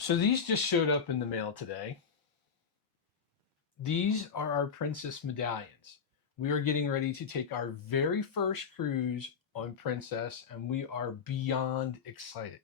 So these just showed up in the mail today. These are our Princess Medallions. We are getting ready to take our very first cruise on Princess, and we are beyond excited.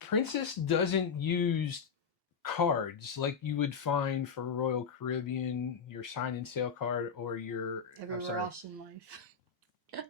Princess doesn't use cards like you would find for Royal Caribbean, your sign and sail card, or your. I'm Everywhere sorry. else in life.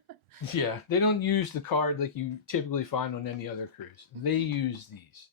Yeah, they don't use the card like you typically find on any other cruise. They use these,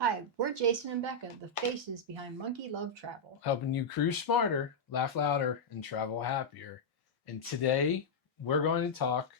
Hi, we're Jason and Becca, the faces behind Monkey Love Travel. helping you cruise smarter, laugh louder, and travel happier. And today we're going to talk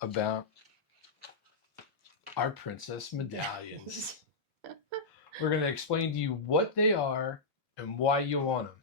about our Princess Medallions. We're going to explain to you what they are and why you want them.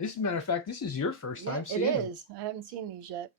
As a matter of fact, this is your first time It seeing them. is. I haven't seen these yet.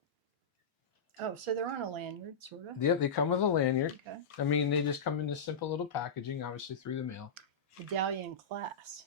Oh, so they're on a lanyard, sort of. Yep, they come with a lanyard. Okay. I mean, they just come in this simple little packaging, obviously through the mail. Medallion class.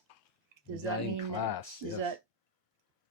Does Medallion that mean class? that? Is Yes. that?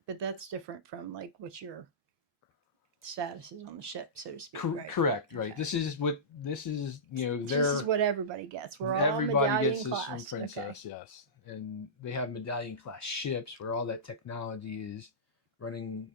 But that's different from like what your status is on the ship, so to speak. Right. Correct. Right. Okay. This is what this is. This is what everybody gets. We're all everybody medallion gets this class. from Princess. Okay. Yes, and they have medallion class ships where all that technology is running.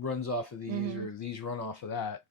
Runs off of these or these run off of that.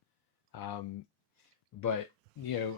But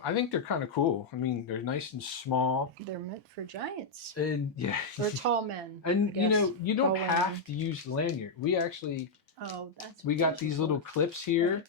I think they're kind of cool. I mean, they're nice and small. They're meant for giants. And yeah, or tall men. And you don't have to use the lanyard. We actually. Oh, that's. We got these little clips here.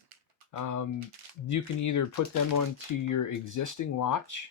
Right. You can either put them onto your existing watch,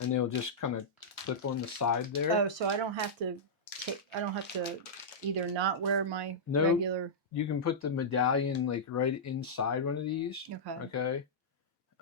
and they'll just kind of clip on the side there. Oh, so I don't have to either not wear my regular. You can put the medallion like right inside one of these. Okay.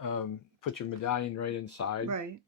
Okay. Put your medallion right inside. Right.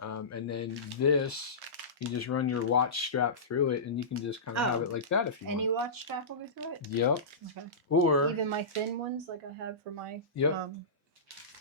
And then this, you just run your watch strap through it, and you can just kind of have it like that if you want. Any watch strap will go through it? Yep. Okay. Or even my thin ones like I have for my. Yep.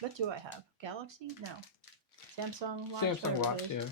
What do I have? Galaxy? No. Samsung watch. Samsung watch, yeah.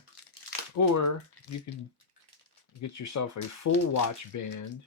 Or you can get yourself a full watch band.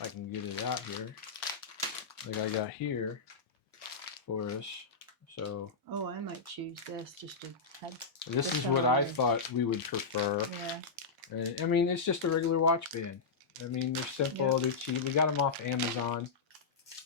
I can get it out here, like I got here for us. So. Oh, I might choose this just to have. This is what I thought we would prefer. Yeah. And, I mean, it's just a regular watch band. I mean, they're simple. Yep. They're cheap. We got them off Amazon.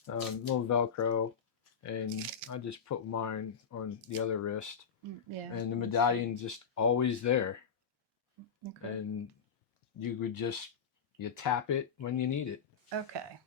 Little Velcro, and I just put mine on the other wrist. Yeah. And the medallion just always there. Okay. And you would just tap it when you need it. Okay.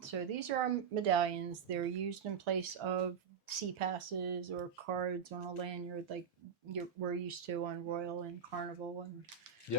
So these are our medallions. They're used in place of sea passes or cards on a lanyard like we're used to on Royal and Carnival and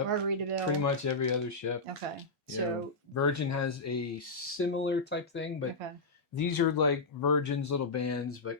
Margaritaville. Pretty much every other ship. Okay. Virgin has a similar type thing, but these are like Virgin's little bands, but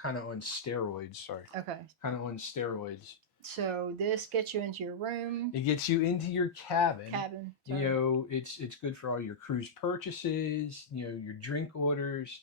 kind of on steroids. Sorry. Okay. Kind of on steroids. So this gets you into your room. It gets you into your cabin. Sorry. It's good for all your cruise purchases. Your drink orders.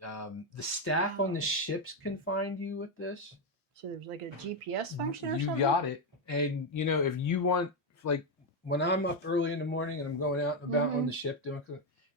The staff on the ships can find you with this. So there's like a GPS function or something? You got it. And, if you want, like, when I'm up early in the morning and I'm going out and about on the ship doing,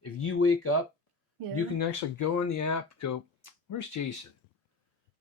if you wake up, you can actually go on the app, go, where's Jason?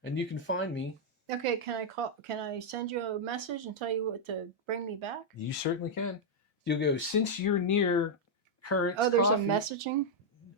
And you can find me. Okay, can I send you a message and tell you what to bring me back? You certainly can. You'll go, since you're near current. Oh, there's a messaging?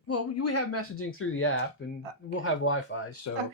Well, we have messaging through the app, and we'll have Wi-Fi, so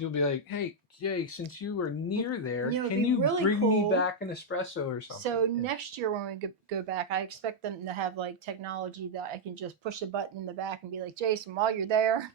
you'll be like, hey, Jay, since you were near there, can you really bring me back an espresso or something? So next year when we go back, I expect them to have like technology that I can just push a button in the back and be like, Jason, while you're there.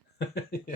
Yeah.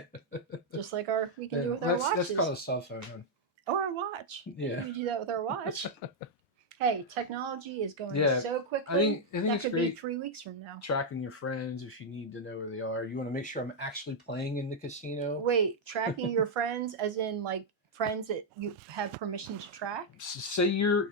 Just like we can do with our watches. That's called a cell phone, huh? Or a watch. Yeah. We do that with our watch. Hey, technology is going so quickly. I think that it's could great be 3 weeks from now. Tracking your friends if you need to know where they are. You want to make sure I'm actually playing in the casino. Wait, tracking your friends as in like friends that you have permission to track? Say you're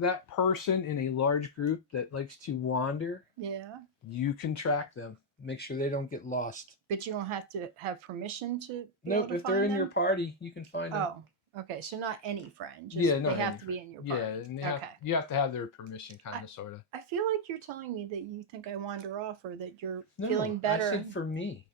that person in a large group that likes to wander. Yeah. You can track them. Make sure they don't get lost. But you don't have to have permission to. Nope, if they're in your party, you can find them. Oh. Okay, so not any friend. Just they have to be in your party. Yeah, and you have to have their permission, kind of, sort of. I feel like you're telling me that you think I wander off or that you're feeling better. I said for me.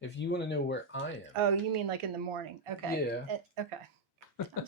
If you want to know where I am. Oh, you mean like in the morning? Okay. Yeah. Okay.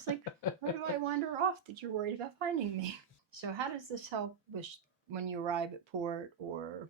was like, where do I wander off that you're worried about finding me? So how does this help with when you arrive at port or?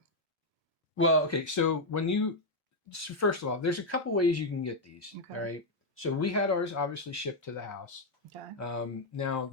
Well, okay. So first of all, there's a couple ways you can get these. Okay. All right. So we had ours obviously shipped to the house. Okay. Now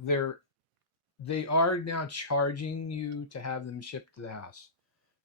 they are now charging you to have them shipped to the house.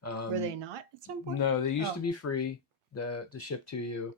Were they not at some point? No, they used to be free to ship to you.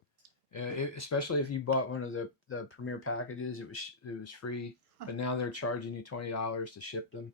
Especially if you bought one of the premier packages, it was free. Huh. But now they're charging you $20 to ship them,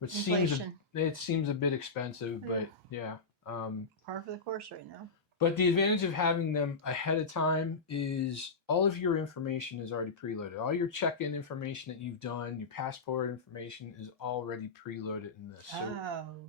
which Inflation. seems a bit expensive, but yeah. Par for the course right now. But the advantage of having them ahead of time is all of your information is already preloaded. All your check-in information that you've done, your passport information is already preloaded in this.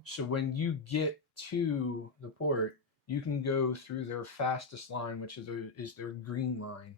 So when you get to the port, you can go through their fastest line, which is their green line,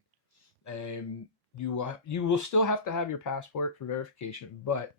and you will still have to have your passport for verification. But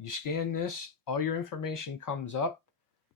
you scan this, all your information comes up.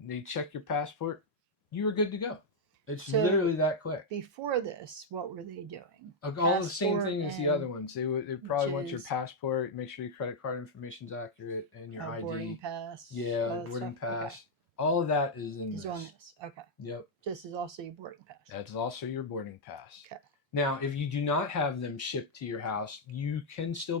They check your passport. You are good to go. It's literally that quick. Before this, what were they doing? All the same thing as the other ones. They probably want your passport, make sure your credit card information is accurate, and your ID. Boarding pass. Yeah, boarding pass. Okay. All of that is in this. On this. Okay. Yep. This is also your boarding pass. That's also your boarding pass. Okay. Now, if you do not have them shipped to your house, you can still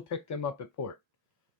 pick them up at port.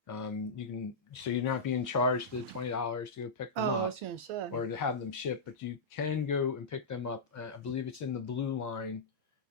You can, so you're not being charged the $20 to go pick them up. I was going to say. Or to have them shipped, but you can go and pick them up. I believe it's in the blue line.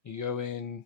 You go in,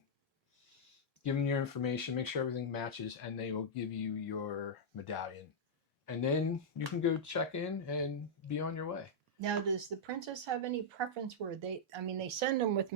give them your information, make sure everything matches, and they will give you your medallion. And then you can go check in and be on your way. Now, does the Princess have any preference where they send them with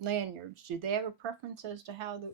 lanyards. Do they have a preference as to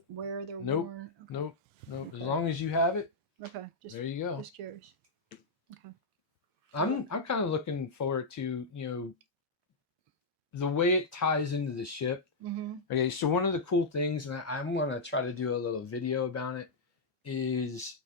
where they're worn? Okay. Nope. Okay. As long as you have it. Okay. There you go. Just curious. Okay. I'm kind of looking forward to, the way it ties into the ship. Mm-hmm. Okay, so one of the cool things, and I'm going to try to do a little video about it, is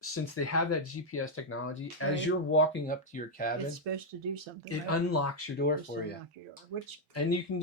since they have that GPS technology, as you're walking up to your cabin, it's supposed to do something. It unlocks your door for you. Unlock your door, and you can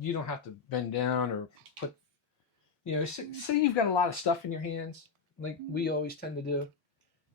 you don't have to bend down or put, say you've got a lot of stuff in your hands, like we always tend to do.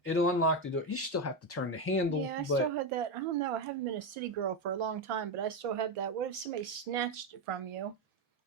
It'll unlock the door. You still have to turn the handle. Yeah, I still have that. I don't know. I haven't been a city girl for a long time, but I still have that. What if somebody snatched it from you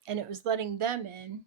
and it was letting them in?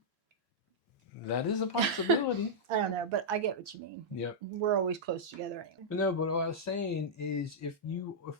That is a possibility. I don't know, but I get what you mean. Yep. We're always close together anyway. But no, but what I was saying is if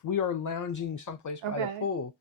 we are lounging someplace by the pool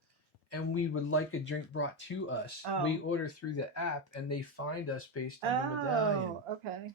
and we would like a drink brought to us, we order through the app and they find us based on the medallion. Oh, okay.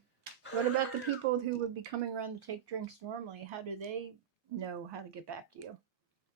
What about the people who would be coming around to take drinks normally? How do they know how to get back to you?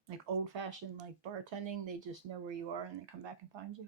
Like old-fashioned, like bartending, they just know where you are and they come back and find you?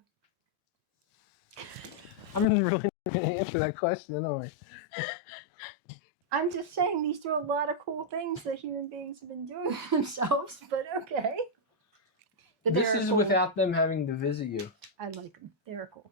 I'm really not going to answer that question, am I? I'm just saying these are a lot of cool things that human beings have been doing themselves, but okay. But this is cool. Without them having to visit you. I like them. They're cool.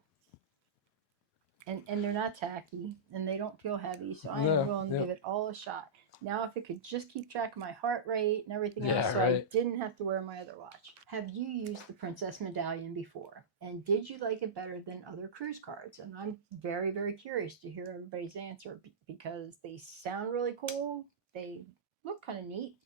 And they're not tacky, and they don't feel heavy, so I am willing to give it all a shot. Now, if it could just keep track of my heart rate and everything else, so I didn't have to wear my other watch. Have you used the Princess Medallion before? And did you like it better than other cruise cards? And I'm very, very curious to hear everybody's answer because they sound really cool. They look kind of neat.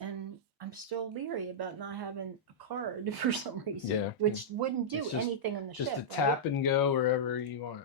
And I'm still leery about not having a card for some reason, which wouldn't do anything on the ship. Just to tap and go wherever you want.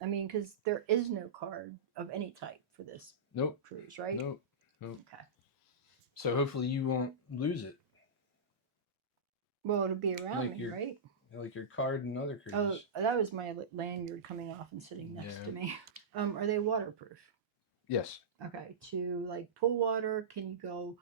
I mean, because there is no card of any type for this cruise, right? Nope. Okay. So hopefully you won't lose it. Well, it'll be around me, right? Like your card and other cruises. Oh, that was my lanyard coming off and sitting next to me. Are they waterproof? Yes. Okay. To like pool water, can you go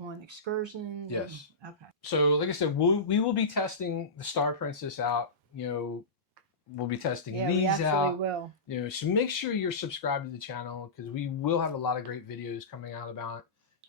on excursions? Yes. Okay. So, like I said, we will be testing the Star Princess out. We'll be testing these out. Will. So make sure you're subscribed to the channel because we will have a lot of great videos coming out about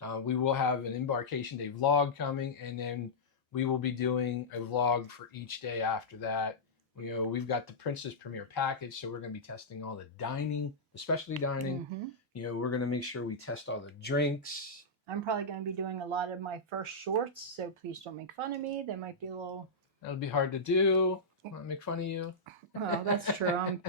it. We will have an embarkation day vlog coming, and then we will be doing a vlog for each day after that. We've got the Princess Premier package, so we're going to be testing all the dining, especially dining. Mm-hmm. We're going to make sure we test all the drinks. I'm probably going to be doing a lot of my first shorts, so please don't make fun of me. They might be a little... That'll be hard to do. Not make fun of you. Well, that's true. I'm a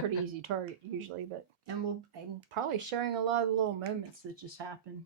pretty easy target usually, but And probably sharing a lot of the little moments that just happened.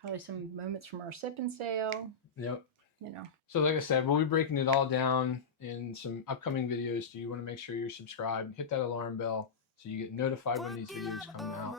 Probably some moments from our sip and sail. Yep. You know. So like I said, we'll be breaking it all down in some upcoming videos. So you want to make sure you're subscribed, hit that alarm bell so you get notified when these videos come out,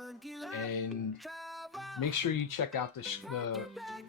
and make sure you check out the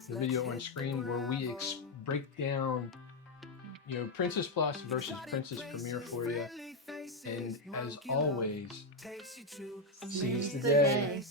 video on screen where we break down, you know, Princess Plus versus Princess Premier for you. And as always, seize the day.